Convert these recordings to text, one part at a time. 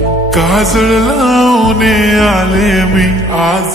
काजळ लावून आले मी आज,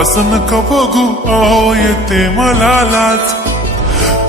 असं नका बघू अहो येते मला लाज.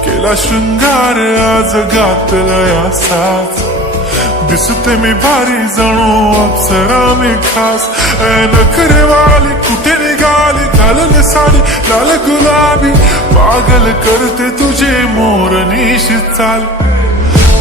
केला शृंगार आज घातलाय असाच, दिसते मी भारी जणू अप्सरा मी खास. नखरेवाली कुठे निघाली, घालले साडी लाल गुलाबी, पागल करते तुझे मोरनीश चाल.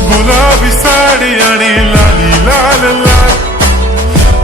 गुलाबी साडी आणि लाली लाल लाल,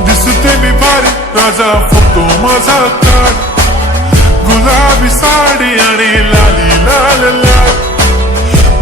दिसते मी भारी राजा फोटो माझा काढ. गुलाबी साडी आणि लाली लाल लाल,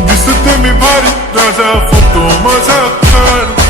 दिसते मी भारी राजा फोटो माझा काढ.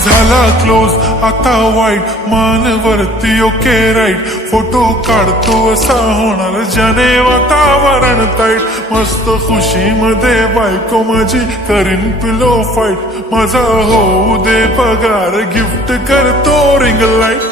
झाला क्लोज आता वाईट, मान वरती ओके राईट. फोटो काढतो असा होणार ज्याने वातावरण ताईट. मस्त खुशी मध्ये बायको माझी करीन पिलो फाईट. माझा होऊ दे पगार गिफ्ट करतो रिंग लाईट.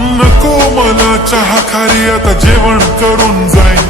नको मला चहा खारी आता जेवण करून जाईन.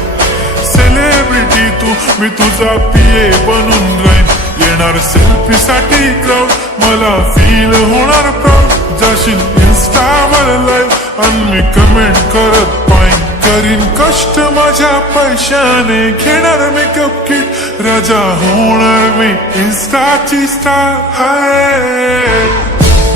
सेलिब्रिटी तू मी तुझा पिये बनून राहीन. येणार सेल्फी साठी क्राऊड, मला फील होणार प्राऊड. जाशील इन्स्टावर लाईव्ह आणि मी कमेंट करत पाईन. करीन कष्ट माझ्या पैशाने, घेणार मेकअप किट, राजा होणार मी इन्स्टाची स्टार. हाय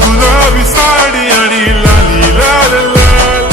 गुलाबी साडी आणि लाली लाल लाल,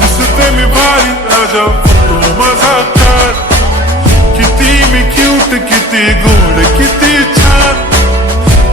दिसते मी भारी राजा फोटो माझा काढ. किती मी क्यूट, किती गोड, किती छान,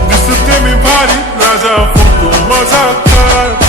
दिसते मी भारी राजा फोटो माझा काढ.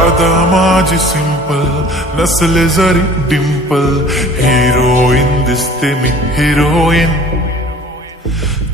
आता माझी सिंपल नसले जरी डिंपल, हिरोईन दिसते मी हिरोईन.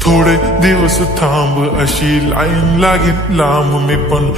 थोडे दिवस थांब अशी लाईन लागेल लांब, मी पण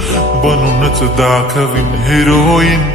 बनूनच दाखवीन हिरोईन.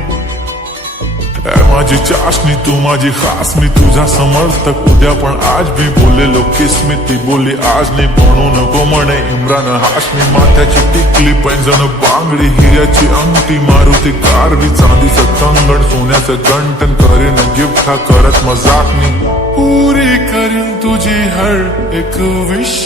माझी चाशनी तू माझी खास, मी तुझा समर्थक उद्या पण आज भी बोलेलो किस मी. ती बोलली आज नाही बनू नको म्हणे इम्रान हाशमी. माथ्याची टिकली पैंजण बांगडी, हिऱ्याची अंगठी, मारुती कारवी, चांदीचं कंगण, सोन्याचं गंटन, करीन गिफ्ट हा करत मजाक मी. पुरी करीन तुझी हर एक विश,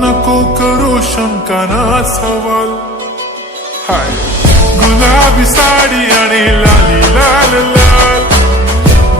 नको करू शंका ना सवाल. हाय गुलाबी साडी आणि लाली लाल लाल,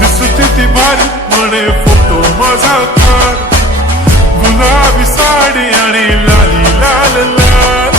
दिसते ती भारी म्हणे फोटो माझा काढ. गुलाबी साडी आणि लाली लाल लाल,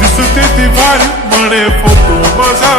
दिसते ती भारी म्हणे फोटो माझा.